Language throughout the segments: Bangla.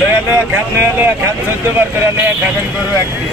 লয়া লয়া খান, লয়া লয়া খান, 14 বার করে লয়া খাবেন গরু একদিন।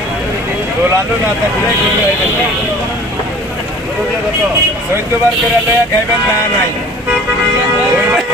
গোল আলু না থাকলে গরু হইবেন না। 14 বার করে লয়া খাইবেন না নাই।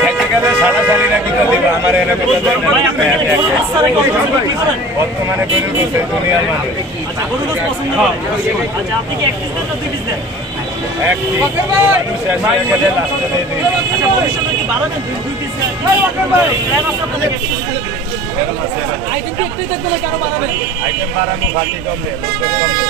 খাইতে গেলে সাড়াসাড়ি নাকি তো দিব, আমার এনে কথা দেয় না। বর্তমানে গরু গোছে দুনিয়ার মানুষ। এক পিস মানুষ শেষ হয়ে গেলে লাস্টে দিয়ে দিই। আইটেম বাড়ানো ফাটি কমবে, লোকের কমবে।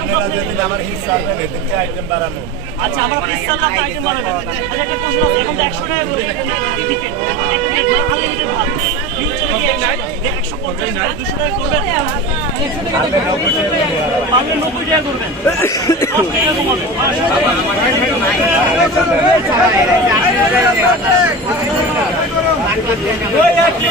আপনারা যেদিন আমার হিস্সা আসবেন এদিনকে আইটেম বাড়ানো। আচ্ছা আমরা পিসের লাভ আইটেম বানাবেন। আচ্ছা একটা প্রশ্ন আছে, এখন তো 100 টাকা করে টিকিট, এক প্লেট আনলিমিটেড ভাত ফিউচারে কি 150 টাকা 200 টাকা করবেন? পারলে 90 টাকা করবেন। আপনি এরকম হবে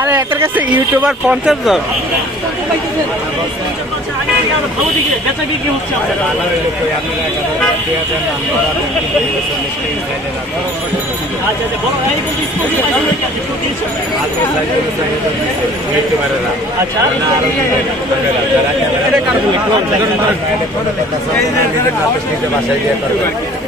আরে এটার কাছে ইউটিউবার 50 জন। ভালো দিকে বেচা বিক্রি হচ্ছে আমাদের। আচ্ছা আচ্ছা বড় এই বলতে স্পোর্টস পাইছেন নাকি আপনি তো দিয়েছেন? আচ্ছা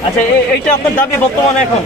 আচ্ছা এইটা আপনার দাবি বর্তমানে এখন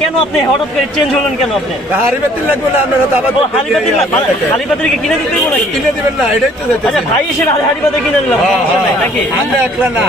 কেন আপনি হঠাৎ করে চেঞ্জ হলেন কেন? আপনি হারিবাতিল লাগবে না, আপনারা তো আবার হারিবাতিকে কিনে দিতে দেবো নাকি? কিনে দিবেন না, এটাই তো আচ্ছা ভাই হিসেবে হারিবাতি কিনে দিলাম নাকি? আমরা একলা না,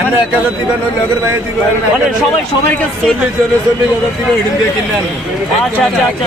আমরা 1000 দিবেন, ওই লগের ভাই দিবেন, মানে সবাই কাছে 40,000 দিবেন, ওইদিন দিয়ে কিনলে আনবো। আচ্ছা আচ্ছা আচ্ছা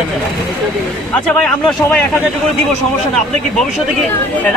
আচ্ছা ভাই আমরা সবাই 1000 টাকা করে দিব, সমস্যা না। আপনি কি ভবিষ্যতে কি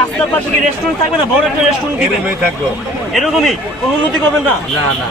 রাস্তার পাশে কি রেস্টুরেন্ট থাকবে না, বড় একটা রেস্টুরেন্ট দিবেন? এরকমই থাকবো। এরকমই কোনো উন্নতি করবেন না? না না,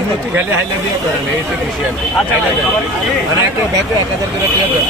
উন্নতি খালি হাইলা দিয়ে করেন, এই তো খুশি আমি। আচ্ছা মানে একটা ব্যাগে 1000 করে দিয়ে দেন।